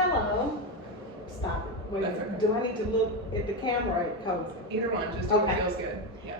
Hello. Stop it. Wait, That's okay. do I need to look at the camera at Coasy? Either one, just do Okay. what feels good. Yeah.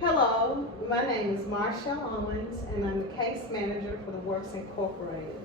Hello, my name is Marshelle Owens, and I'm the case manager for the Works Incorporated.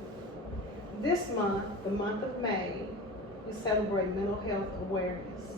This month, the month of May, we celebrate Mental Health Awareness.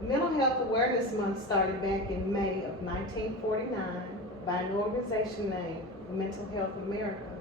Mental Health Awareness Month started back in May of 1949 by an organization named Mental Health America.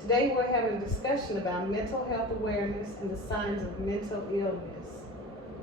Today we're having a discussion about mental health awareness and the signs of mental illness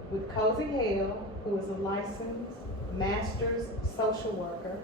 with Coasy Hale, who is a licensed master's social worker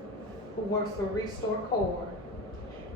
who works for Restore Core.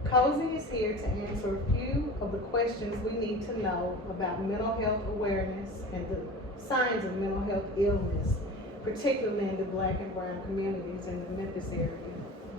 Coasy is here to answer a few of the questions we need to know about mental health awareness and the signs of mental health illness, particularly in the Black and brown communities in the Memphis area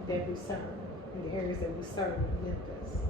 that we serve, in the areas that we serve in Memphis.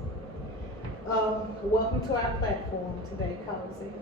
Welcome to our platform today, Coasy.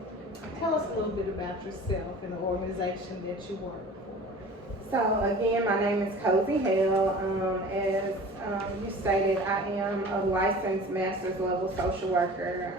Tell us a little bit about yourself and the organization that you work for. So again, my name is Coasy Hale. As you stated, I am a licensed master's level social worker,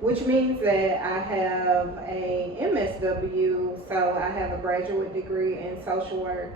which means that I have a MSW, so I have a graduate degree in social work,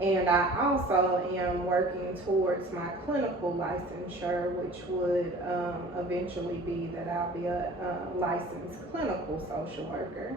and I also am working towards my clinical licensure, which would eventually be that I'll be a licensed clinical social worker.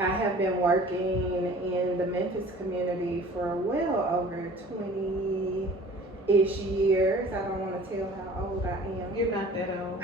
I have been working in the Memphis community for well over 20-ish years. I don't want to tell how old I am. You're not that old.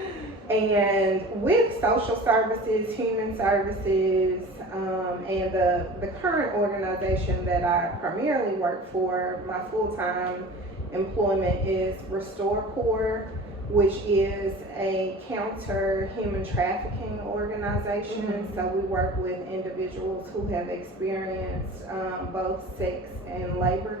And with social services, human services, and the current organization that I primarily work for, my full-time employment is Restore Core, which is a counter human trafficking organization. Mm-hmm. So we work with individuals who have experienced both sex and labor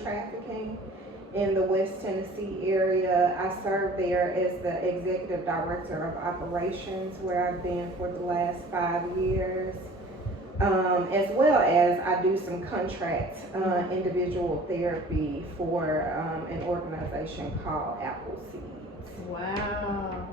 trafficking in the West Tennessee area. I serve there as the executive director of operations, where I've been for the last 5 years, as well as I do some contract individual therapy for an organization called Appleseed. Wow,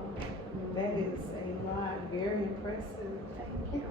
that is a lot. Very impressive. Thank you.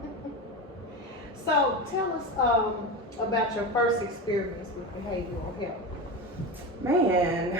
So tell us about your first experience with behavioral health. Man,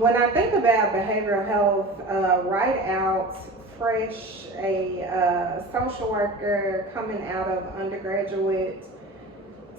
when I think about behavioral health, right out fresh, a social worker coming out of undergraduate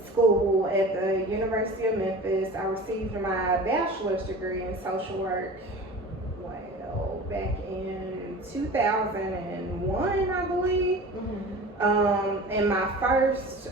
school at the University of Memphis, I received my bachelor's degree in social work, back in 2001, I believe. Mm-hmm. And my first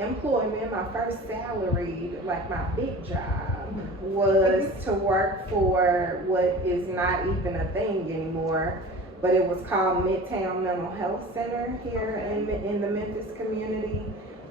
employment, my first salary, like my big job, was to work for what is not even a thing anymore, but it was called Midtown Mental Health Center here in the Memphis community.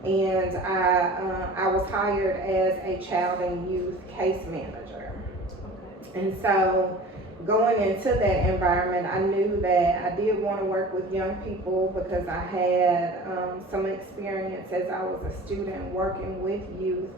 And I was hired as a child and youth case manager. Okay. And so going into that environment, I knew that I did want to work with young people because I had some experience as I was a student working with youth.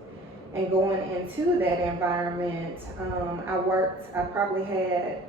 And going into that environment, I probably had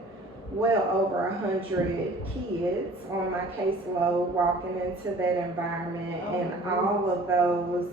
well over 100 kids on my caseload walking into that environment. And all of those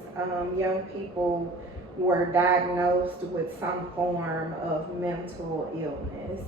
young people were diagnosed with some form of mental illness,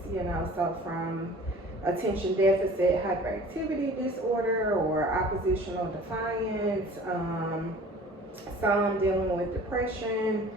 so from attention deficit hyperactivity disorder or oppositional defiance, some dealing with depression.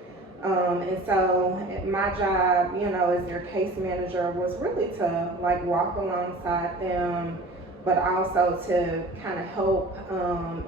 And so my job, as their case manager was really to walk alongside them, but also to kind of help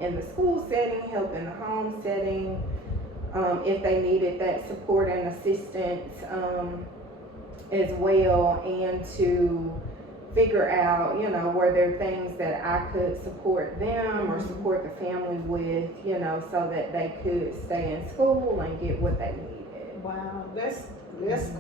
in the school setting, help in the home setting, if they needed that support and assistance as well, and to figure out, were there things that I could support them or support the family with, so that they could stay in school and get what they needed. Wow, that's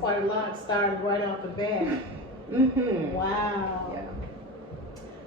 quite a lot started right off the bat. Mm-hmm. Wow. Yeah.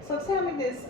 So So tell me this,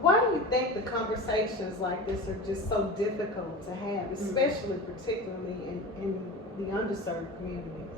why do you think the conversations like this are just so difficult to have, especially particularly in the underserved communities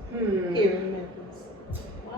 here in Memphis?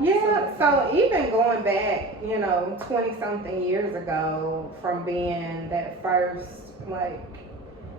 Yeah, so even going back, 20 something years ago, from being that first, like,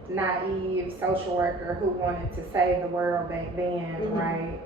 naive social worker who wanted to save the world back then, right?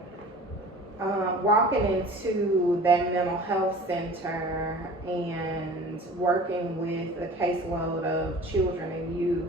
Walking into that mental health center and working with a caseload of children and youth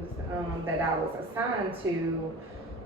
that I was assigned to,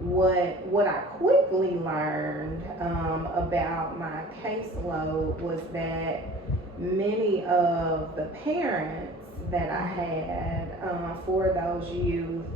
what I quickly learned about my caseload was that many of the parents that I had for those youth,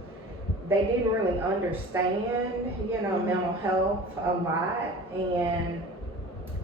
they didn't really understand, mental health a lot. And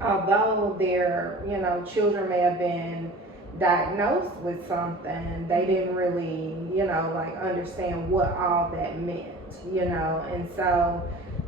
although their, children may have been diagnosed with something, they didn't really, like understand what all that meant, and so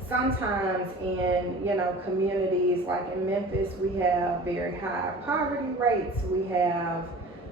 sometimes in, communities like in Memphis, we have very high poverty rates. We have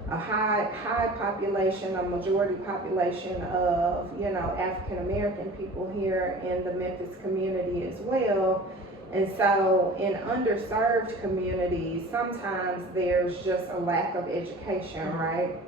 a high population, a majority population of, African American people here in the Memphis community as well. And so in underserved communities, sometimes there's just a lack of education, right?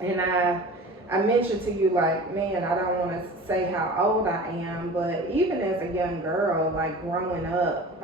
And I mentioned to you, like, man, I don't want to say how old I am, but even as a young girl, like growing up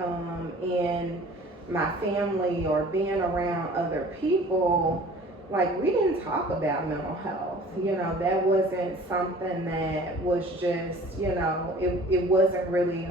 in my family or being around other people, like, we didn't talk about mental health. That wasn't something that was just, it wasn't really,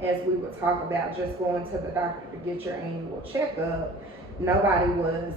as we would talk about just going to the doctor to get your annual checkup. Nobody was,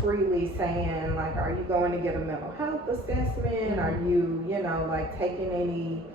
freely saying, like, are you going to get a mental health assessment? Are you, like taking any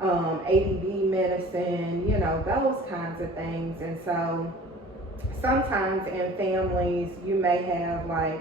ADD medicine, those kinds of things. And so sometimes in families, you may have like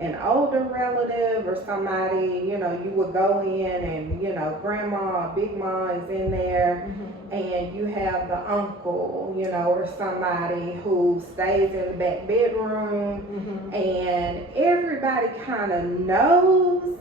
an older relative or somebody, you would go in and, grandma or big ma is in there, and you have the uncle, or somebody who stays in the back bedroom, and everybody kind of knows,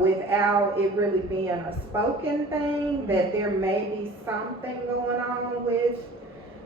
without it really being a spoken thing, that there may be something going on with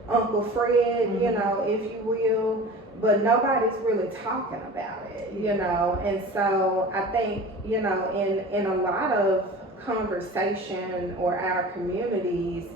Uncle Fred, if you will, but nobody's really talking about it, and so I think, in a lot of conversation or our communities,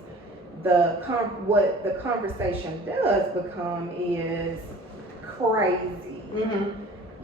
what the conversation does become is crazy,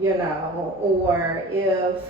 or if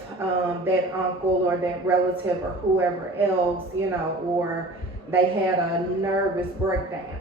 that uncle or that relative or whoever else, or they had a nervous breakdown,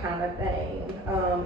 kind of thing,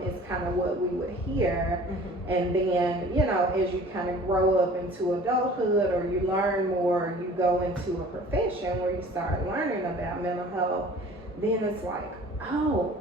is kind of what we would hear. And then, as you kind of grow up into adulthood, or you learn more, you go into a profession where you start learning about mental health, then it's like, oh,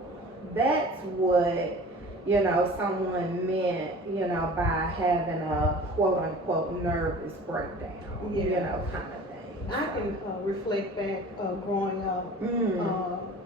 that's what, someone meant, by having a quote unquote nervous breakdown, kind of thing. I can reflect back growing up,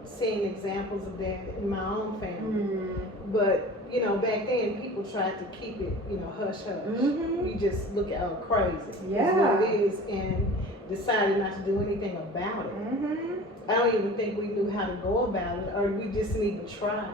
seeing examples of that in my own family. But, back then people tried to keep it, hush hush. We just look at crazy. That's what it is, and decided not to do anything about it. I don't even think we knew how to go about it, or we just need to try.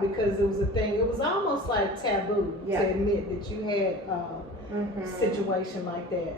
Because it was a thing, it was almost like taboo to admit that you had a situation like that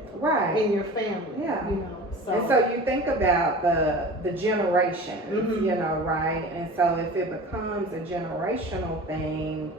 in your family. So. And so you think about the generations, right? And so if it becomes a generational thing,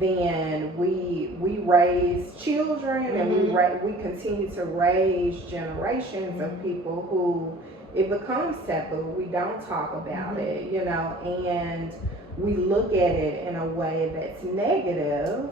then we raise children, and we continue to raise generations of people who it becomes taboo. We don't talk about it, and we look at it in a way that's negative,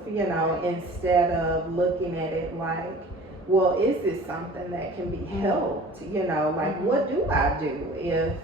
instead of looking at it like, well, is this something that can be helped? Like, what do I do if,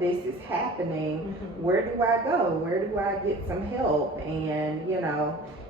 this is happening? Where do I go? Where do I get some help? And,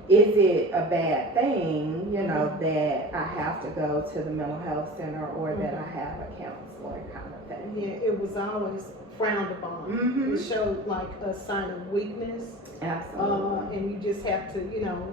is it a bad thing, that I have to go to the mental health center, or that I have a counselor, kind of thing? Yeah, it was always frowned upon. Mhm. It showed like a sign of weakness, Absolutely. and you just have to,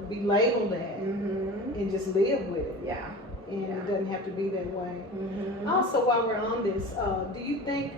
be labeled that Mhm. and just live with it. Yeah. And Yeah. it doesn't have to be that way. Mhm. Also, while we're on this, do you think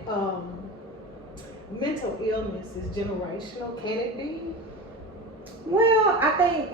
mental illness is generational? Can it be? Well, I think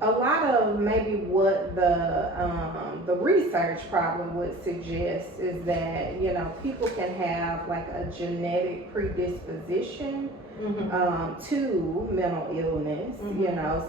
a lot of maybe what the research probably would suggest is that people can have like a genetic predisposition to mental illness.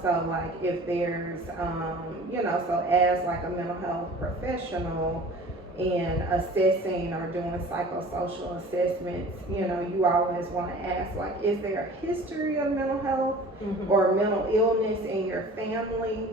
So like if there's so as like a mental health professional and assessing or doing psychosocial assessments, you always want to ask, like, is there a history of mental health or mental illness in your family?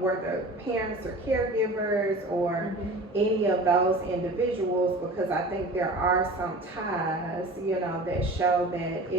Were the parents or caregivers or any of those individuals? Because I think there are some ties, that show that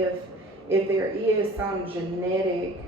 if there is some genetic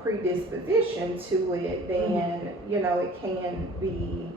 predisposition to it, then it can be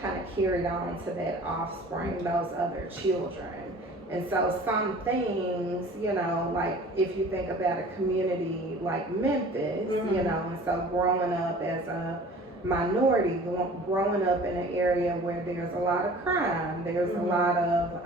kind of carried on to that offspring, those other children. And so some things, like if you think about a community like Memphis, and so growing up as a minority, growing up in an area where there's a lot of crime, there's a lot of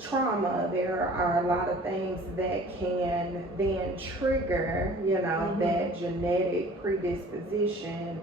trauma, there are a lot of things that can then trigger, that genetic predisposition,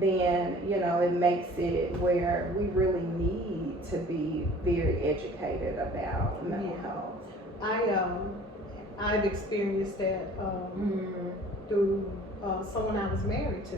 then, it makes it where we really need to be very educated about mental health. I've experienced that through someone I was married to.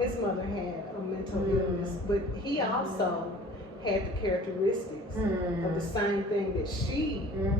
His mother had a mental illness, but he also had the characteristics of the same thing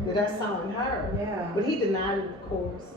that I saw in her. Yeah. But he denied it, of course.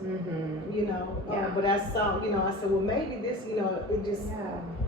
But I saw, I said, well, maybe this, it just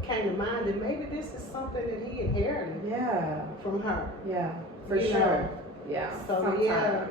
came to mind that maybe this is something that he inherited from her. Yeah, for sure. Yeah. So sometimes.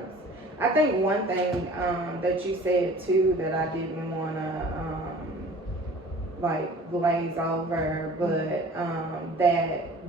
I think one thing that you said too that I didn't want to like glaze over, but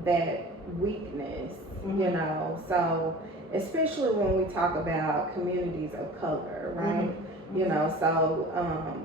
that weakness, so especially when we talk about communities of color, right? So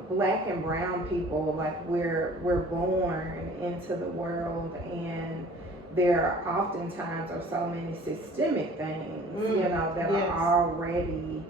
black and brown people, like we're born into the world, and there oftentimes are so many systemic things, that are already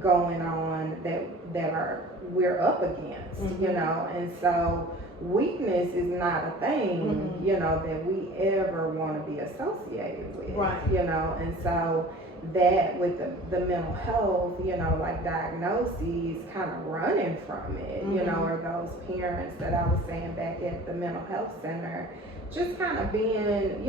going on that are we're up against, and so weakness is not a thing, that we ever want to be associated with, right. And so that with the mental health, like diagnoses, kind of running from it, or those parents that I was saying back at the mental health center, just kind of being,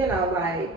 like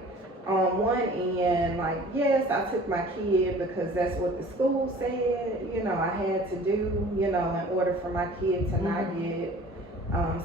on one end, like, yes, I took my kid because that's what the school said, I had to do, in order for my kid to not get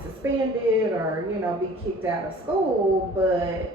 suspended or, be kicked out of school, but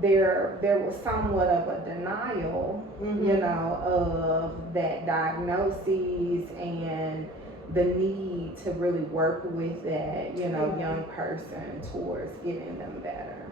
there was somewhat of a denial, of that diagnosis and the need to really work with that, young person towards getting them better.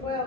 Well,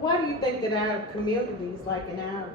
why do you think that our communities, like in our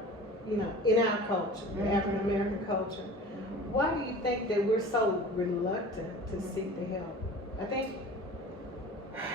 culture, the African American culture, why do you think that we're so reluctant to seek the help? I think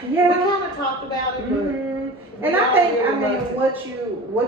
we kind of talked about it, but and I think what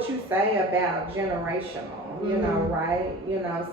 you say about generational, right?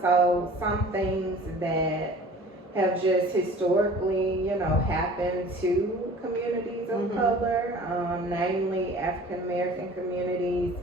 So some things that have just historically, happened to communities of color, namely African American communities.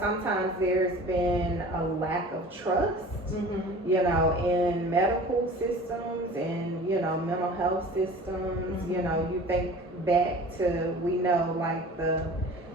Sometimes there's been a lack of trust, in medical systems and, mental health systems. You think back to, like the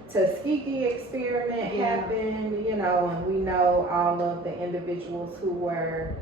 Tuskegee experiment happened, and we know all of the individuals who were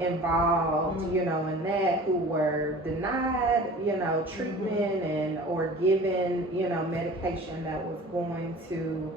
involved, in that, who were denied, treatment and or given, medication that was going to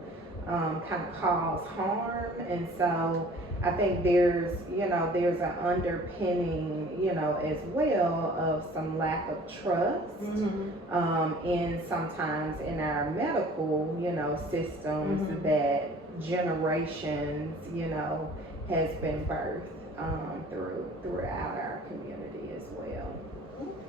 kind of cause harm. And so I think there's an underpinning, as well of some lack of trust in sometimes in our medical, systems that generations, has been birthed throughout our community as well.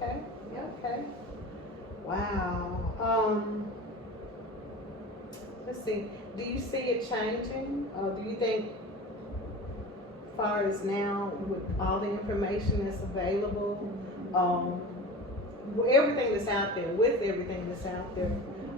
Okay, yeah, okay. Wow. Let's see. Do you see it changing? Do you think, far as now, with all the information that's available, everything that's out there,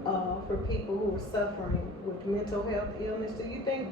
for people who are suffering with mental health illness, do you think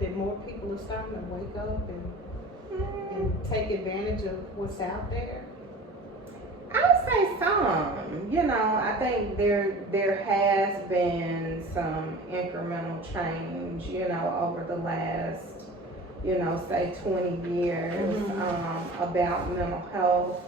that more people are starting to wake up and take advantage of what's out there? I would say some. I think there has been some incremental change, over the last, say 20 years about mental health.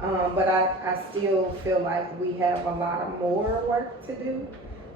But I still feel like we have a lot of more work to do.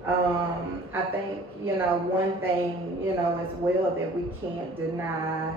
I think, one thing, as well that we can't deny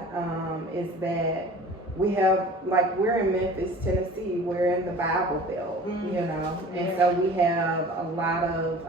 is that we have, like, we're in Memphis, Tennessee, we're in the Bible Belt, and so we have a lot of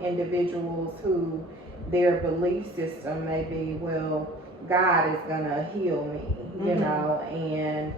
individuals who their belief system may be, well, God is gonna heal me, and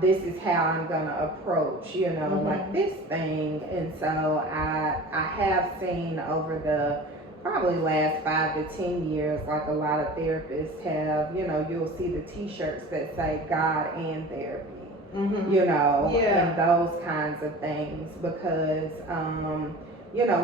this is how I'm gonna approach, like this thing. And so I have seen over the probably last 5 to 10 years, like a lot of therapists have, you'll see the t-shirts that say God and therapy, and those kinds of things, because,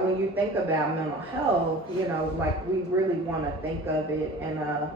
when you think about mental health, like we really want to think of it in a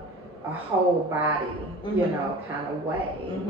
whole body, kind of way,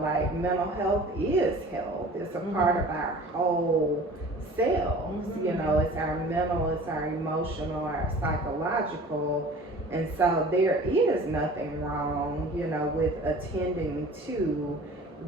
like mental health is health. It's a part of our whole selves, it's our mental, it's our emotional, our psychological. And so there is nothing wrong, with attending to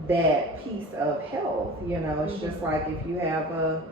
that piece of health. It's just like if you have a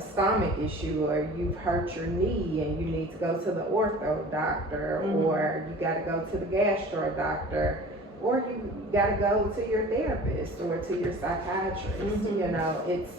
stomach issue, or you've hurt your knee and you need to go to the ortho doctor, or you got to go to the gastro doctor, or you got to go to your therapist or to your psychiatrist.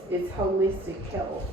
It's holistic health,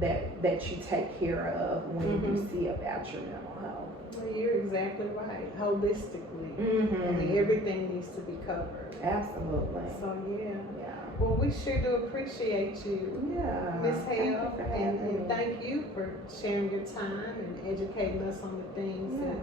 that you take care of when you see about your mental health. Well, you're exactly right. Holistically, I mean, everything needs to be covered. Absolutely. So yeah. Yeah. Well, we sure do appreciate you, Ms. Hale, and thank you for sharing your time and educating us on the things that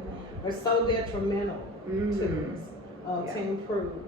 are so detrimental to us to improve.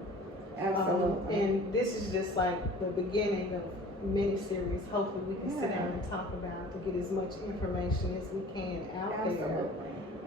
Absolutely. And this is just like the beginning of many series. Hopefully we can sit down and talk about to get as much information as we can out there.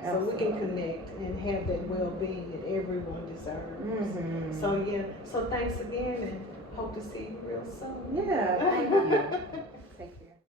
So we can connect and have that well-being that everyone deserves. So yeah, so thanks again, and hope to see you real soon. Yeah, thank you.